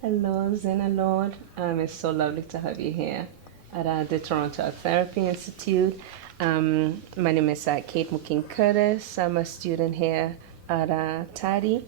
Hello, Zena Lord. It's so lovely to have you here at the Toronto Art Therapy Institute. My name is Kate Moo King-Curtis. I'm a student here at TADI.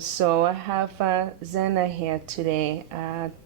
So I have Zena here today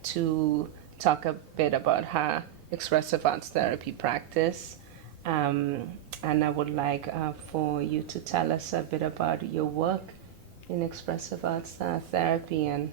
to talk a bit about her expressive arts therapy practice. And I would like for you to tell us a bit about your work in expressive arts therapy and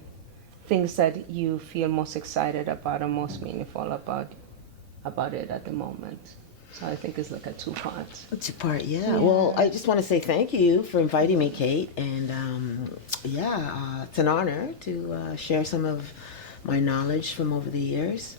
things that you feel most excited about or most meaningful about it at the moment. So I think it's like a two-part. A two-part, yeah. Well, I just want to say thank you for inviting me, Kate. And it's an honor to share some of my knowledge from over the years.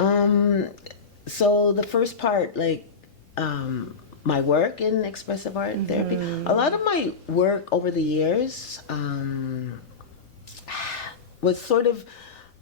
So the first part, my work in expressive art and therapy. A lot of my work over the years was sort of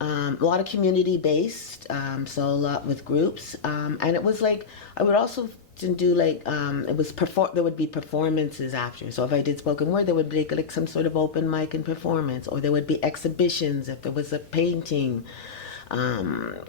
a lot of community based, so a lot with groups, and it was like I would also do there would be performances after. So if I did spoken word, there would be like some sort of open mic and performance, or there would be exhibitions if there was a painting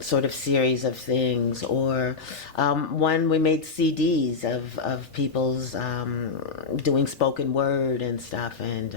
sort of series of things, or one we made CDs of people's doing spoken word and stuff, and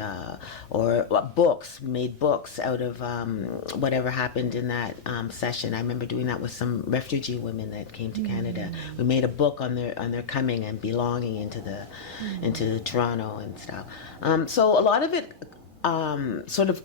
or books. We made books out of whatever happened in that session. I remember doing that with some refugee women that came to Canada. We made a book on their coming and belonging into Toronto and stuff. So a lot of it sort of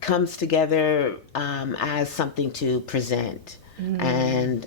comes together as something to present, and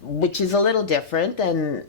which is a little different than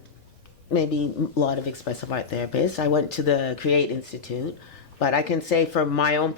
maybe a lot of expressive art therapists. I went to the Create Institute, but I can say for my own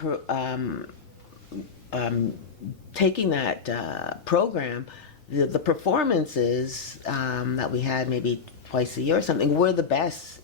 taking that program, the performances that we had maybe twice a year or something were the best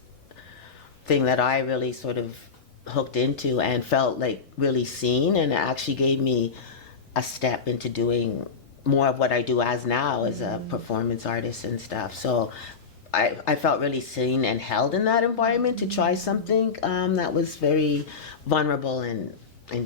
thing that I really sort of hooked into and felt like really seen, and it actually gave me a step into doing more of what I do as now as a performance artist and stuff. So I felt really seen and held in that environment to try something that was very vulnerable and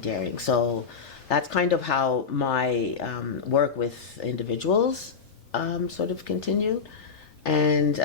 daring. So that's kind of how my work with individuals sort of continued. And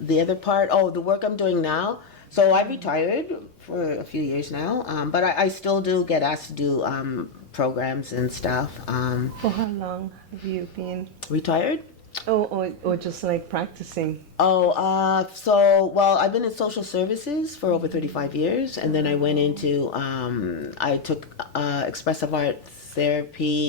the other part, the work I'm doing now. So I retired for a few years now, but I still do get asked to do programs and stuff. For how long have you been Retired? or just like practicing? Well, I've been in social services for over 35 years, and then I went into, I took expressive art therapy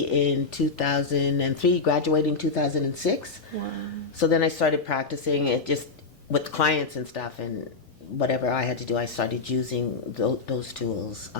in 2003, graduating in 2006. Wow. So then I started practicing it just with clients and stuff, and whatever I had to do, I started using those tools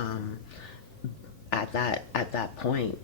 at that point.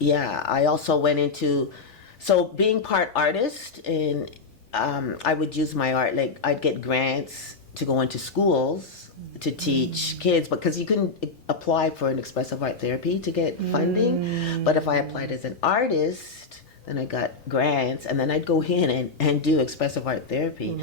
I also went into, so being part artist, and I would use my art, like I'd get grants to go into schools to teach kids, because you couldn't apply for an expressive art therapy to get funding. But if I applied as an artist, then I got grants, and then I'd go in and do expressive art therapy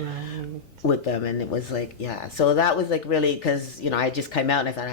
with them. And it was like, so that was like really, because, I just came out and I thought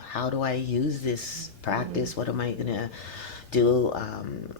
how do I use this practice? What am I going to do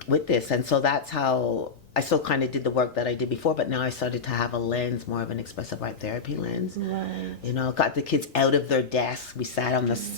with this? And so that's how I still kind of did the work that I did before, but now I started to have a lens, more of an expressive art therapy lens. Right. Got the kids out of their desks. We sat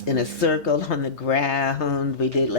in a circle on the ground. We did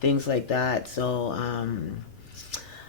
things like that. So,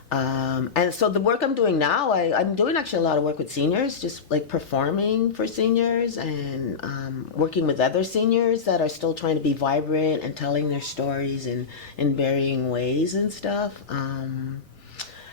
and so the work I'm doing now, I'm doing actually a lot of work with seniors, just like performing for seniors, and working with other seniors that are still trying to be vibrant and telling their stories in varying ways and stuff.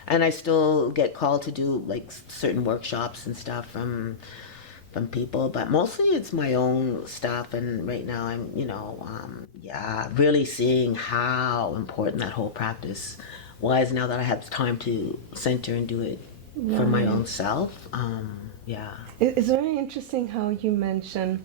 And I still get called to do like certain workshops and stuff from people, but mostly it's my own stuff. And right now I'm, really seeing how important that whole practice was, now that I have time to center and do it for my own self. It's very interesting how you mentioned,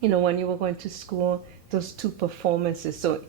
when you were going to school, those two performances. So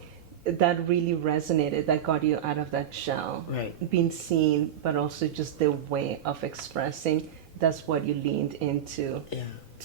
that really resonated, that got you out of that shell. Right. Being seen, but also just the way of expressing. That's what you leaned into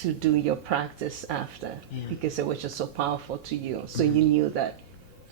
to do your practice after Yeah. because it was just so powerful to you. So you knew that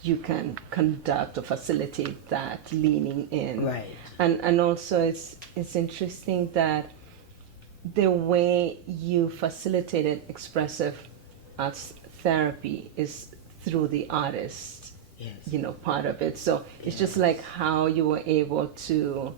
you can conduct or facilitate that leaning in. Right. And also it's interesting that the way you facilitated expressive arts therapy is through the artist, Yes. you know, part of it. So it's just like how you were able to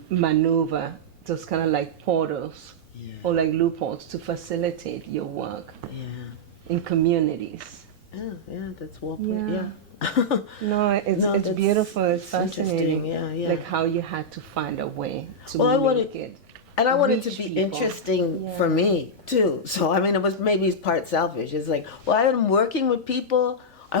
maneuver those kind of like portals Yeah. or like loopholes to facilitate your work Yeah. in communities. Yeah, that's well put. Yeah. Yeah. No, it's that's- beautiful. It's interesting. fascinating. Yeah. Like how you had to find a way to Well, I make wanted- it. And I wanted to reach be people. interesting Yeah. for me too. So I mean, it was maybe part selfish. It's like, well, I'm working with people. I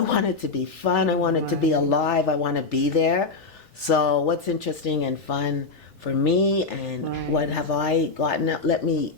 want it to be fun. I want it to be Right. alive. I want to be there. So what's interesting and fun for me, and Right. what have I gotten up? Let me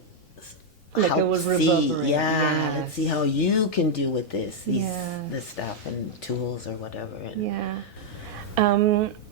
Like it help would see. reverberate, Yeah, let's see yes. how you can do with this, Yes. this stuff and tools or whatever. And Yeah.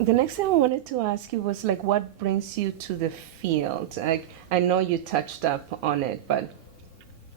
The next thing I wanted to ask you was like, what brings you to the field? Like, I know you touched up on it, but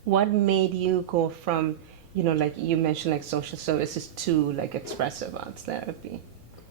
what made you go from, you know, like you mentioned, like social services to like expressive arts therapy?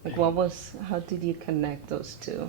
Like, how did you connect those two?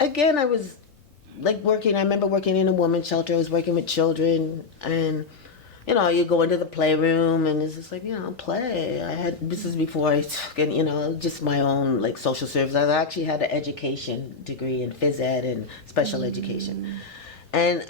Again, I was like working. I remember working in a women's shelter. I was working with children, and you know, you go into the playroom, and it's just like, you know, play. This is before I took, you know, just my own like social service. I actually had an education degree in phys ed and special education, and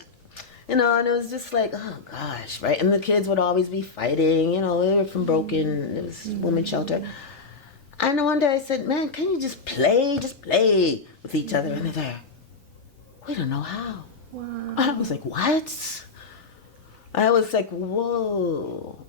you know, and it was just like, oh gosh, right? And the kids would always be fighting. You know, they were from broken. It was women's shelter. And one day I said, man, can you just play with each other? And they're, we don't know how. Wow. I was like, what? I was like, whoa.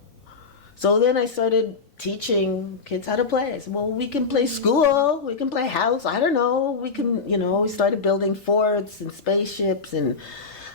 So then I started teaching kids how to play. I said, well, we can play school, we can play house, I don't know. We can, you know, we started building forts and spaceships and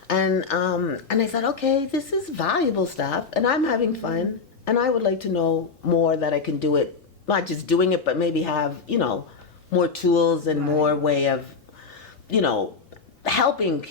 I thought, okay, this is valuable stuff and I'm having fun and I would like to know more that I can do it, not just doing it, but maybe have, you know, more tools and more way of, you know, helping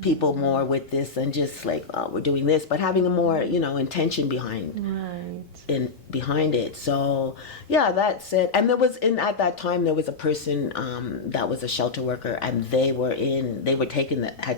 people more with this than just like, oh, we're doing this, but having a more, you know, intention behind it. So yeah, that's it. And there was at that time there was a person that was a shelter worker, and they had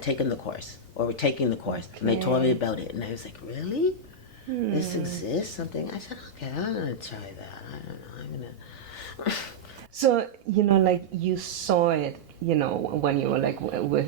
taken the course or were taking the course, and they told me about it, and I was like, really? This exists? Something? I said, okay, I'm gonna try that. I don't know. So, you know, like you saw it, you know, when you were like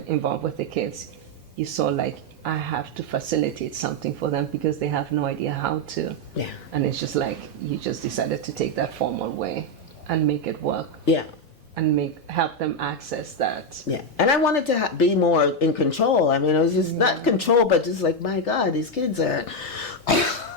involved with the kids, you saw like, I have to facilitate something for them because they have no idea how to. Yeah. And it's just like, you just decided to take that formal way and make it work. Yeah. And help them access that. Yeah. And I wanted to be more in control. I mean, it was just not control, but just like, my God, these kids are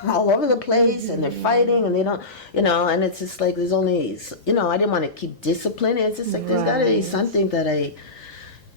all over the place and they're fighting and they don't, you know, and it's just like there's only, you know, I didn't want to keep discipline. It's just like there's got to be something that I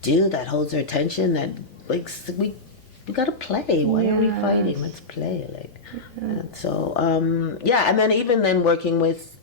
do that holds their attention, that like we got to play. Why are we fighting? Let's play. Like, and so yeah, and then even then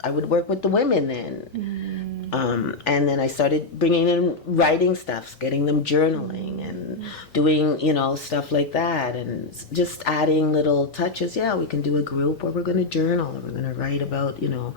I would work with the women then. And then I started bringing in writing stuff, getting them journaling and doing, you know, stuff like that, and just adding little touches. Yeah, we can do a group where we're going to journal or we're going to write about, you know.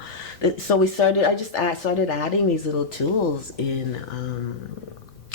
So I started adding these little tools in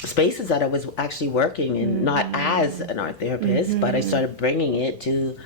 spaces that I was actually working in, not as an art therapist, but I started bringing it to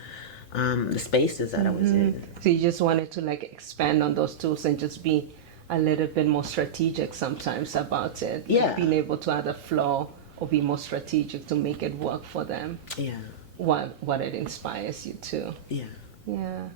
the spaces that I was in. So you just wanted to like expand on those tools and just be a little bit more strategic sometimes about it. Yeah. Being able to add a flow or be more strategic to make it work for them. Yeah. What it inspires you to. Yeah. Yeah.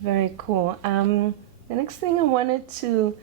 Very cool. The next thing I wanted to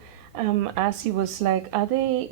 ask you was like, are there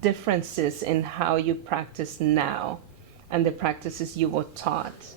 differences in how you practice now and the practices you were taught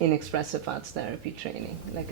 in expressive arts therapy training? Like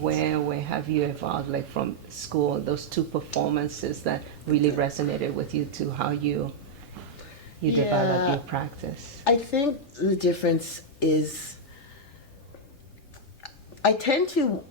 where have you evolved, like from school, those two performances that really resonated with you to how you develop your practice? I think the difference is I tend to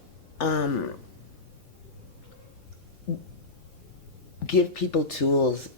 give people tools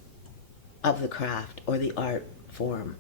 of the craft or the art form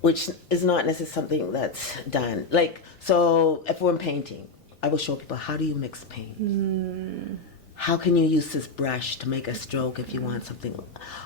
which is not necessarily something that's done. Like, so if we're painting, I will show people, how do you mix paint? How can you use this brush to make a stroke if you want something?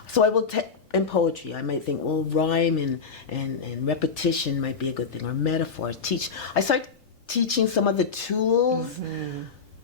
So I will in poetry, I might think, well, rhyme and repetition might be a good thing, or metaphor. I start teaching some of the tools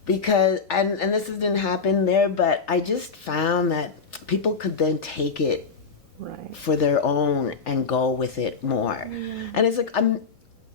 because, and this didn't happen there, but I just found that people could then take it for their own and go with it more. And it's like, I'm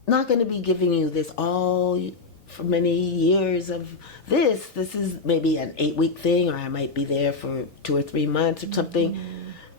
not going to be giving you this all for many years of this. This is maybe an 8-week thing, or I might be there for 2 or 3 months or something.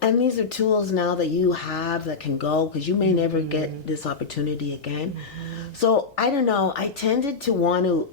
And these are tools now that you have that can go, because you may never get this opportunity again. So I don't know, I tended to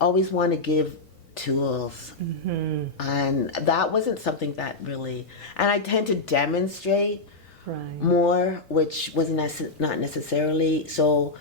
always want to give tools, and that wasn't something that really, and I tend to demonstrate more, which was not necessarily. So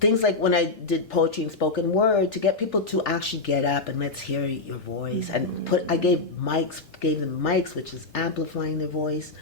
things like when I did poetry and spoken word, to get people to actually get up and let's hear your voice, and I gave them mics, which is amplifying their voice.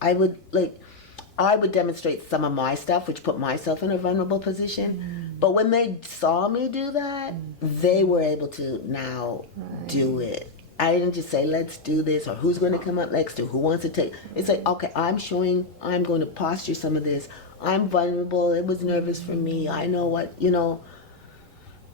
I would demonstrate some of my stuff, which put myself in a vulnerable position. But when they saw me do that, they were able to now do it. I didn't just say, let's do this, or who's going to come up next, or who wants to take. It's like, okay, I'm going to posture some of this. I'm vulnerable. It was nervous for me. I know what,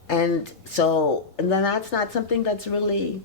And then that's not something that's really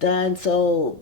done. So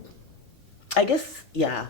I guess, yeah.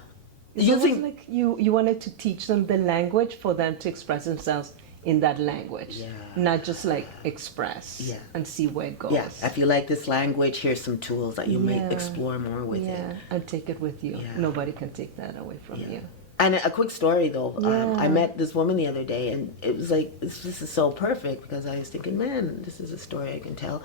It was like you wanted to teach them the language for them to express themselves in that language, not just like express and see where it goes. Yeah, if you like this language, here's some tools that you may explore more with it. And take it with you. Nobody can take that away from you. And a quick story though, I met this woman the other day, and it was like, this is so perfect, because I was thinking, man, this is a story I can tell.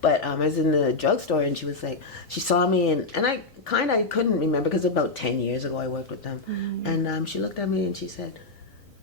But I was in the drugstore, and she was like, she saw me, and I couldn't remember, because about 10 years ago I worked with them. And she looked at me and she said,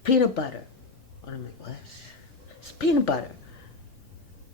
peanut butter. And I'm like, what? It's peanut butter.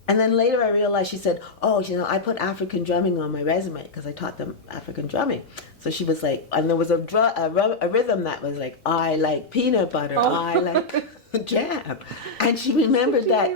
And then later I realized she said, oh, I put African drumming on my resume, because I taught them African drumming. So she was like, and there was a rhythm that was like, I like peanut butter, I like jam. And she remembered that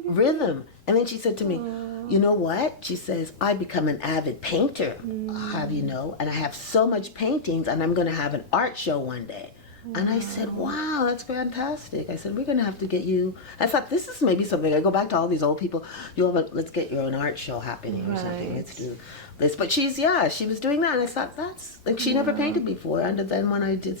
rhythm. And then she said to me, you know what? She says, I become an avid painter, and I have so much paintings, and I'm going to have an art show one day. And I said, wow, that's fantastic. I said, we're going to have to get you. I thought, this is maybe something. I go back to all these old people. Let's get your own art show happening or something. Let's do this. But she was doing that. And I thought, that's, like, she never painted before. And then when I did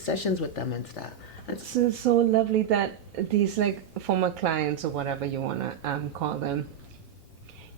sessions with them and stuff. It's so lovely that these, like, former clients or whatever you want to call them,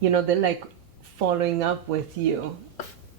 they're, like, following up with you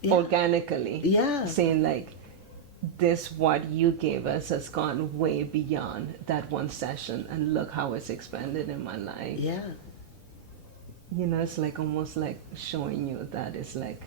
organically. Yeah. Saying, like, what you gave us has gone way beyond that one session, and look how it's expanded in my life. Yeah. It's like almost like showing you that it's like,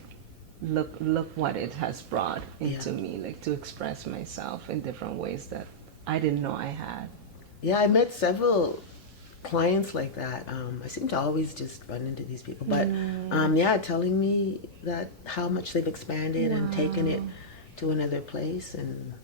look what it has brought into me, like to express myself in different ways that I didn't know I had. Yeah, I met several clients like that. I seem to always just run into these people, but telling me that how much they've expanded and taken it to another place. And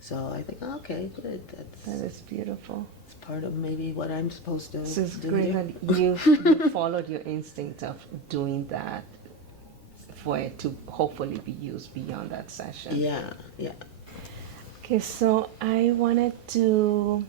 so I think, okay, good. That is beautiful. It's part of maybe what I'm supposed to do. So it's great that you followed your instinct of doing that for it to hopefully be used beyond that session. Yeah. Okay, so I wanted to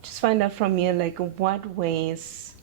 just find out from you, like, what ways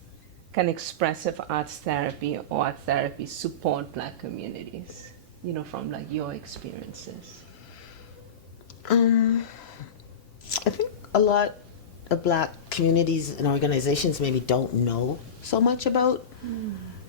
can expressive arts therapy or art therapy support Black communities? From like your experiences. I think a lot of Black communities and organizations maybe don't know so much about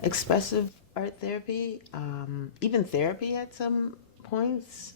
expressive art therapy, even therapy at some points.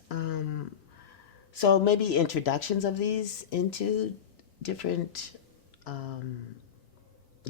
So maybe introductions of these into different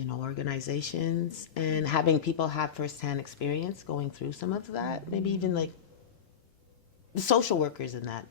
organizations, and having people have firsthand experience going through some of that, maybe even like the social workers in that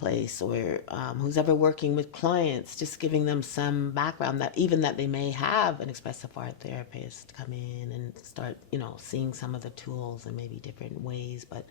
place, or who's ever working with clients, just giving them some background that they may have an expressive art therapist come in and start, seeing some of the tools in maybe different ways, but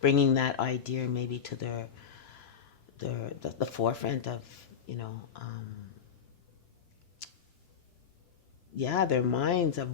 bringing that idea maybe to the forefront of, their minds of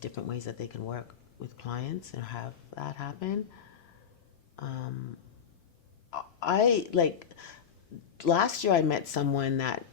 different ways that they can work with clients and have that happen. Last year I met someone that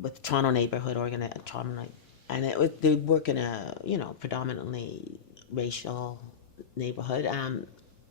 with Toronto neighborhood and they work in a predominantly racial neighborhood.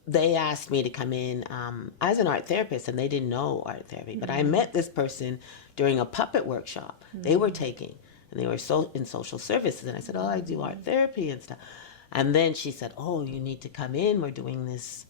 They asked me to come in as an art therapist, and they didn't know art therapy. But I met this person during a puppet workshop they were taking, and they were in social services. And I said, I do art therapy and stuff. And then she said, you need to come in. We're doing this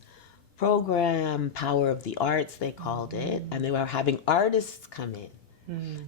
program, Power of the Arts, they called it. And they were having artists come in.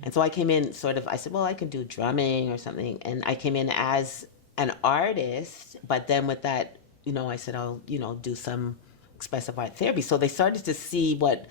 And so I came in I said, I can do drumming or something. And I came in as an artist, but then with that, I said, I'll, do some expressive art therapy. So they started to see what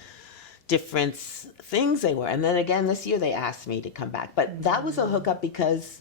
different things they were. And then again, this year they asked me to come back. But that was a hookup because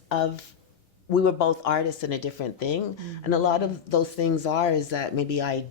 we were both artists in a different thing. And a lot of those things is that maybe I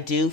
do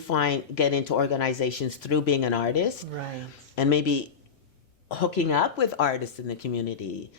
get into organizations through being an artist. Right. And maybe hooking up with artists in the community,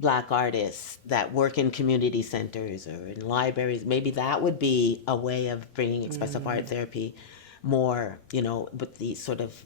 Black artists that work in community centers or in libraries. Maybe that would be a way of bringing expressive art therapy more, with the sort of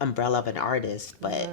umbrella of an artist, but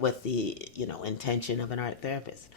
with the, intention of an art therapist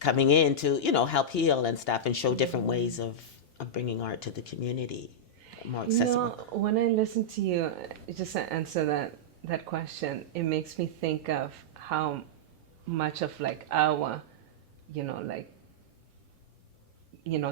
coming in to, help heal and stuff and show different ways of bringing art to the community, more accessible. When I listen to you just to answer that question, it makes me think of how much of our,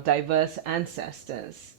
diverse ancestors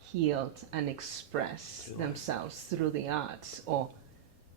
healed and expressed themselves through the arts, or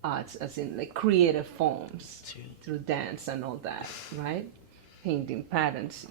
arts as in creative forms, through dance and all that, right? Painting patterns,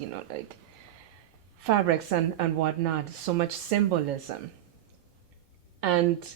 fabrics and whatnot, so much symbolism. And,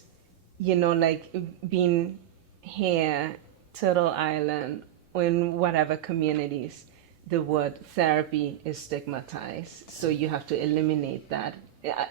being here, Turtle Island, or in whatever communities, the word therapy is stigmatized. So you have to eliminate that.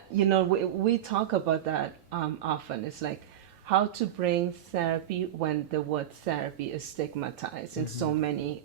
We talk about that often. It's like how to bring therapy when the word therapy is stigmatized in so many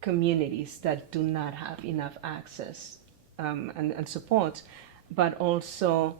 communities that do not have enough access and support. But also,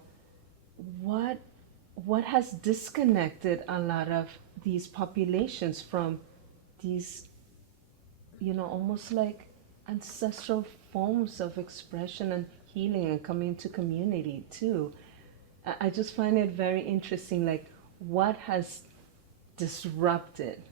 what has disconnected a lot of these populations from these, almost like ancestral forms of expression and healing and coming to community too. I just find it very interesting, what has disrupted,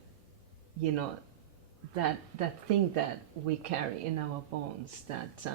that thing that we carry in our bones that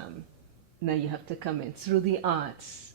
now you have to come in through the arts,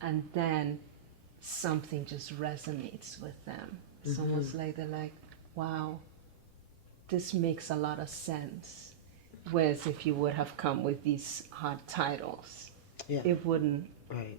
and then something just resonates with them. It's almost like they're like, wow, this makes a lot of sense. Whereas if you would have come with these hard titles, it wouldn't. Right.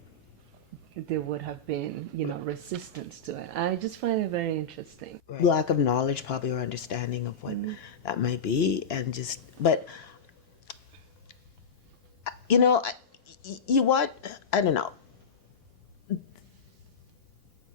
There would have been, resistance to it. I just find it very interesting. Right. Lack of knowledge, probably, or understanding of what that might be, and but I don't know.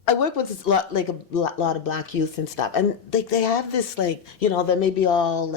I work with a lot of Black youth and stuff, and they have this they may be all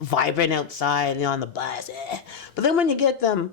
vibrant outside, on the bus, but then when you get them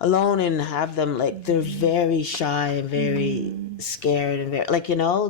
alone and have them they're very shy and very scared and very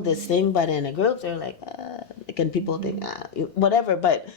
this thing, but in a group they're and people think whatever. But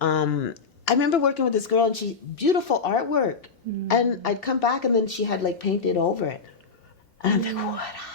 I remember working with this girl, and she beautiful artwork, and I'd come back and then she had painted over it, and I'm like, what happened?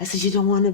I said, you don't want to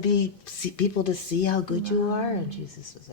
people to see how good you are? And Jesus was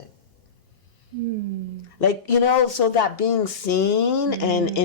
so that being seen and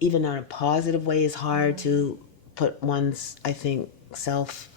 even in a positive way is hard to put one's, I think, self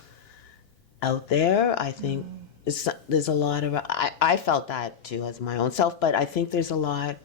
out there. I think there's a lot of, I felt that too as my own self, but I think there's a lot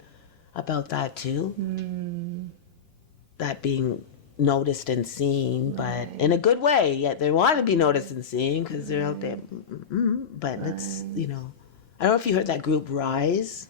about that too. That being noticed and seen, but in a good way. Yet they want to be noticed and seen because they're out there. But it's I don't know if you heard that group Rise.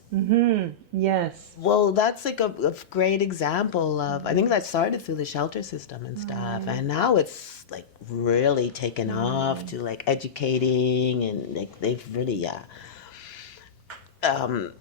Yes. Well, that's like a great example of, I think that started through the shelter system and stuff. And now it's like really taken off to like educating and like they've really, yeah. And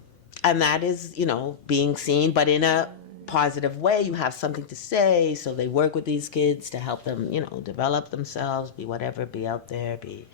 that is, you know, being seen, but in a positive way. You have something to say. So they work with these kids to help them, you know, develop themselves, be whatever, be out there, be.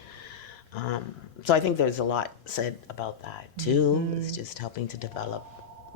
So I think there's a lot said about that too. It's just helping to develop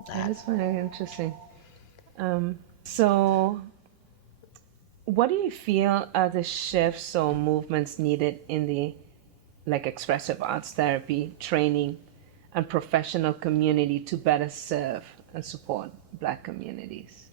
That that. is very interesting. So, what do you feel are the shifts or movements needed in the like expressive arts therapy training and professional community to better serve and support Black communities?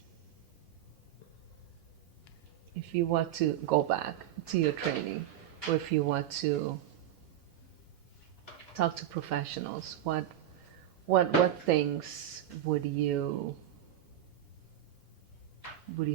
If you were to go back to your training, or if you were to talk to professionals, what things would you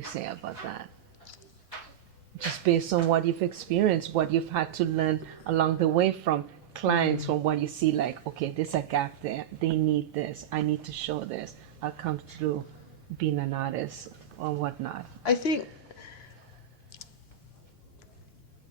say about that? Just based on what you've experienced, what you've had to learn along the way from clients, from what you see, like, okay, there's a gap there. They need this. I need to show this. I'll come through being an artist or whatnot. I think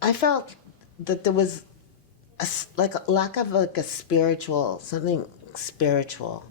I felt that there was like a lack of like a spiritual, something spiritual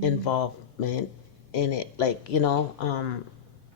involvement in it, like, you know,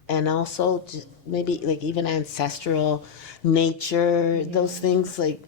and also just maybe like even ancestral nature, those things, like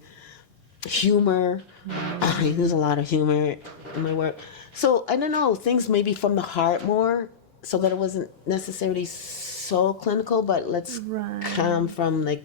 humor. I use a lot of humor in my work. So I don't know, things maybe from the heart more, so that it wasn't necessarily so clinical, but let's come from like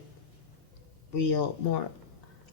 real, more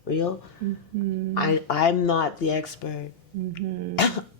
real. I'm not the expert.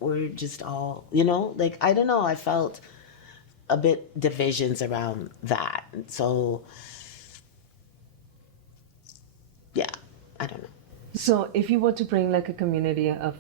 We're just all, you know, like, I don't know, I felt a bit divisions around that. So yeah, I don't know. So if you were to bring like a community of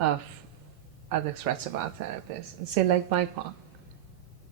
other expressive art therapists, say like BIPOC,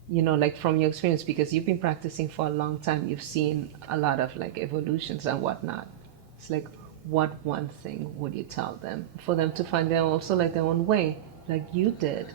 you know, like from your experience, because you've been practicing for a long time, you've seen a lot of like evolutions and whatnot. It's like, what one thing would you tell them for them to find their also like their own way, like you did,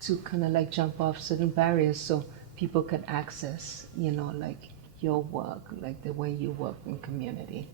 to kind of like jump off certain barriers so people could access, you know, like your work, like the way you work in community?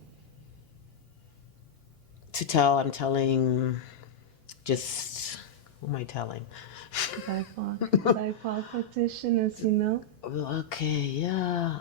I'm telling, just, who am I telling? BIPOC practitioners, you know? Okay, yeah.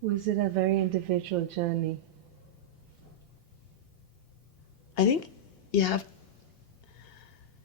Was it a very individual journey? I think you have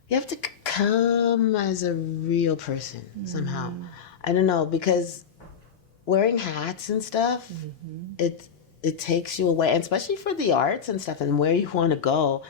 to come as a real person somehow. I don't know, because wearing hats and stuff, it takes you away, and especially for the arts and stuff and where you want to go.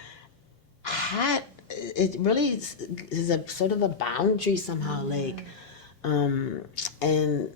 Hat, it really is a sort of a boundary somehow, like, and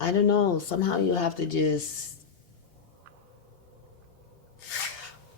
I don't know, somehow you have to just,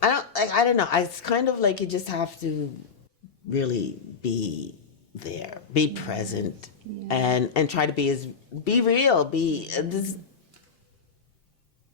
I don't know, it's kind of like you just have to really be there, be present, and try to be real,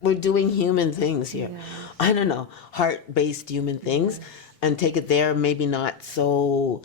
we're doing human things here. I don't know, heart-based human things, and take it there, maybe not so,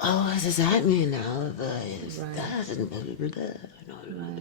oh, what does that mean now?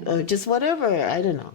Or just whatever, I don't know.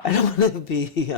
I don't want to be,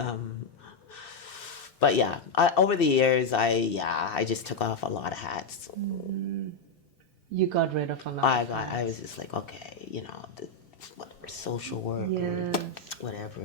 but yeah, over the years, I just took off a lot of hats. You got rid of a lot of hats. I was just like, okay, you know, whatever, social work or whatever,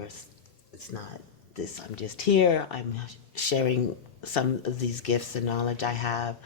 it's not this, I'm just here, I'm sharing some of these gifts and knowledge I have,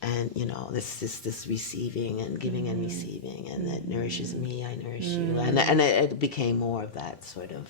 and, you know, this receiving and giving and receiving, and that nourishes me, I nourish you, and it became more of that sort of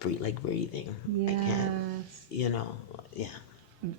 breathing. I can't, you know,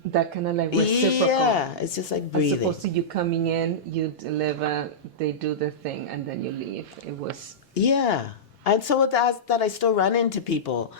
that kind of like reciprocal. Yeah, it's just like breathing. As opposed to you coming in, you deliver, they do the thing, and then you leave. It was... Yeah. And so that's that I still run into people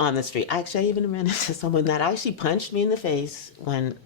on the street. Actually, I even ran into someone that actually punched me in the face when,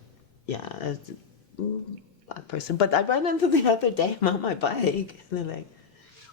as a black person. But I ran into the other day, I'm on my bike, and they're like,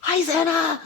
"Hi, Zena!"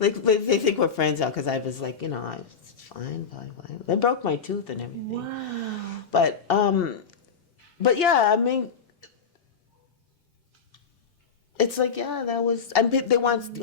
Like they think we're friends now because I was like, I was fine. I broke my tooth and everything. Wow. But yeah, I mean, it's like, yeah, that was, and they want,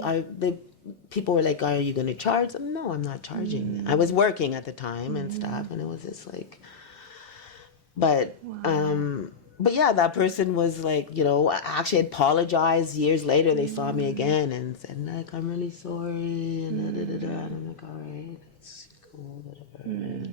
people were like, are you going to charge them? No, I'm not charging. I was working at the time and stuff, and it was just like, but, but yeah, that person was like, actually apologized years later. They saw me again and said, like, I'm really sorry, and and I'm like, all right, it's cool, whatever.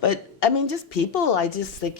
But I mean, just people, I just like,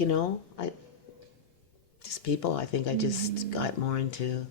just people, I think I just got more into.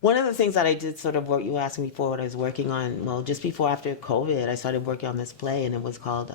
One of the things that I did sort of what you asked me before, what I was working on, well, just before after COVID, I started working on this play, and it was called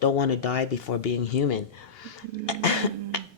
Don't Want to Die Before Being Human.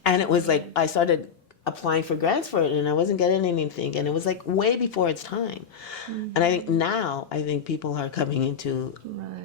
And it was like, I started applying for grants for it, and I wasn't getting anything, and it was like way before its time. And I think now, people are coming into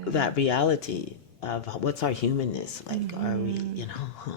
that reality of what's our humanness, like, are we,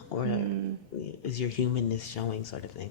or is your humanness showing, sort of thing.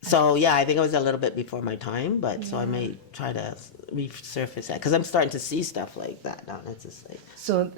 So yeah, I think it was a little bit before my time, but so I may try to resurface that because I'm starting to see stuff like that now. It's just like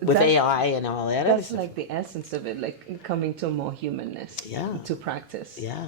with AI and all that. That's like the essence of it, like coming to more humanness. Yeah. To practice. Yeah.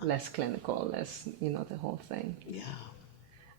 Less clinical, less the whole thing. Yeah.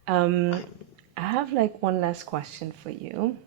I have like one last question for you.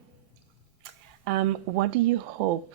What do you hope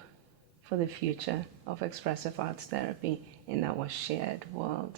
for the future of expressive arts therapy in our shared world?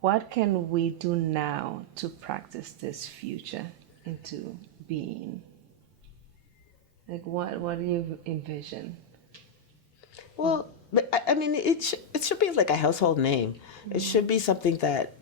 What can we do now to practice this future into being? Like, what do you envision? Well, I mean, it should be like a household name. It should be something that,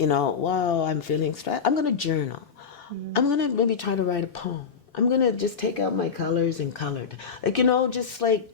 wow, I'm feeling stressed. I'm going to journal. I'm going to maybe try to write a poem. I'm going to just take out my colors and color. Like, just like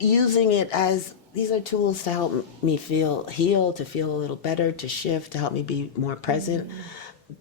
using it as, these are tools to help me heal, to feel a little better, to shift, to help me be more present.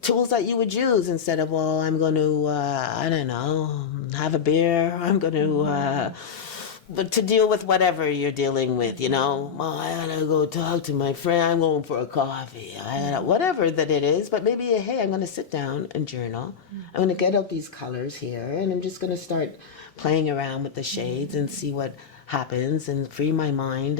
Tools that you would use instead of, well, I'm going to, I don't know, have a beer. I'm going to deal with whatever you're deling with, well, I gotta go talk to my friend. I'm going for a coffee. Whatever that it is. But maybe, hey, I'm going to sit down and journal. I'm going to get out these colors here, and I'm just going to start playing around with the shades and see what happens and free my mind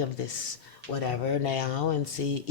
of this whatever now and see,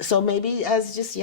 so maybe as just,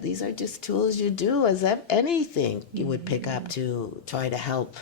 these are just tools you do as anything you would pick up to try to help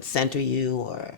center you or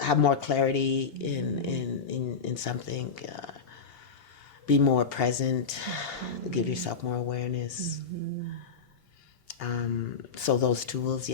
have more clarity in something, be more present, give yourself more awareness. So those tools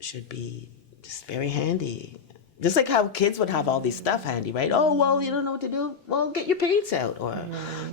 should be just very handy. Just like how kids would have all these stuff handy, right? Oh, well, you don't know what to do? Well, get your paints out or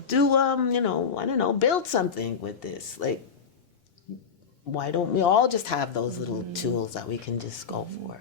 do, I don't know, build something with this. Like, why don't we all just have those little tools that we can just go for?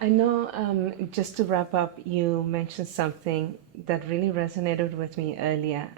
I know, just to wrap up, you mentioned something that really resonated with me earlier,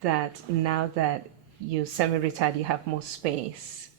that now that you semi-retired, you have more space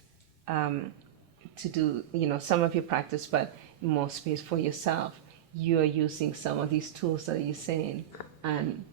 to do, some of your practice, but more space for yourself. You are using some of these tools that you're saying, and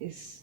it's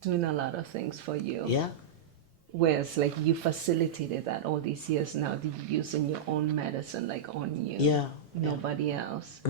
doing a lot of things for you. Yeah. Whereas, like, you facilitated that all these years now, that you're using your own medicine, like, on you. Yeah. Nobody else.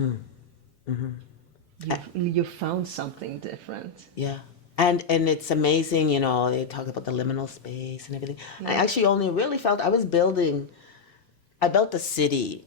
You found something different. Yeah. And it's amazing, they talk about the liminal space and everything. Yeah. I actually only really felt I built a city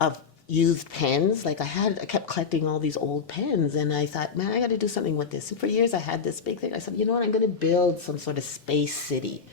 of used pens. Like I kept collecting all these old pens, and I thought, man, I got to do something with this. And for years I had this big thing. I said, you know what, I'm going to build some sort of space city.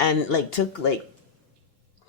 And took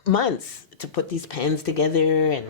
months to put these pens together, and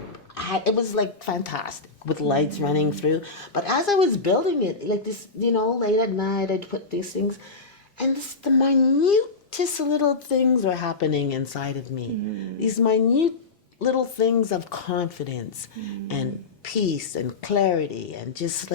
it was fantastic with lights running through. But as I was building it, this, late at night, I'd put these things, and the minutest little things were happening inside of me. These minute little things of confidence and peace and clarity, and just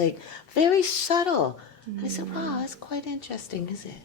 very subtle. And I said, wow, that's quite interesting, is it?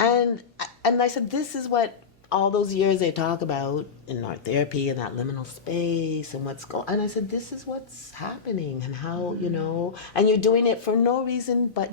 And I said, this is what all those years they talk about in art therapy and that liminal space and what's going, and I said, this is what's happening and how, you know, and you're doing it for no reason but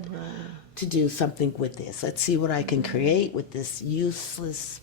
to do something with this. Let's see what I can create with this useless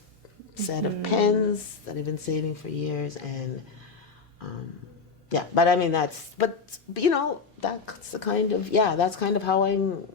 set of pens that I've been saving for years. And yeah, but I mean, but you know, that's the kind of, that's kind of how I'm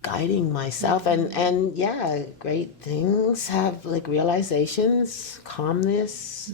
guiding myself. And yeah, great things have like realizations, calmness,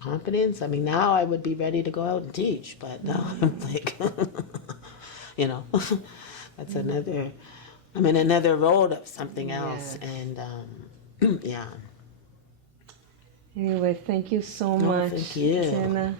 confidence. I mean, now I would be ready to go out and teach, but now I'm like, you know, that's I'm in another road of something else. And yeah. Anyway, thank you so much, thank you. Zena.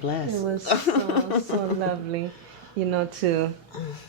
Bless. It was so lovely, you know, to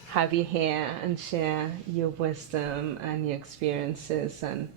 have you here and share your wisdom and your experiences. And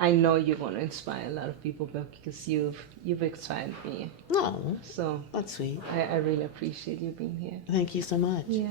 I know you're going to inspire a lot of people because you've inspired me. No, so that's sweet. I really appreciate you being here. Thank you so much. Yeah.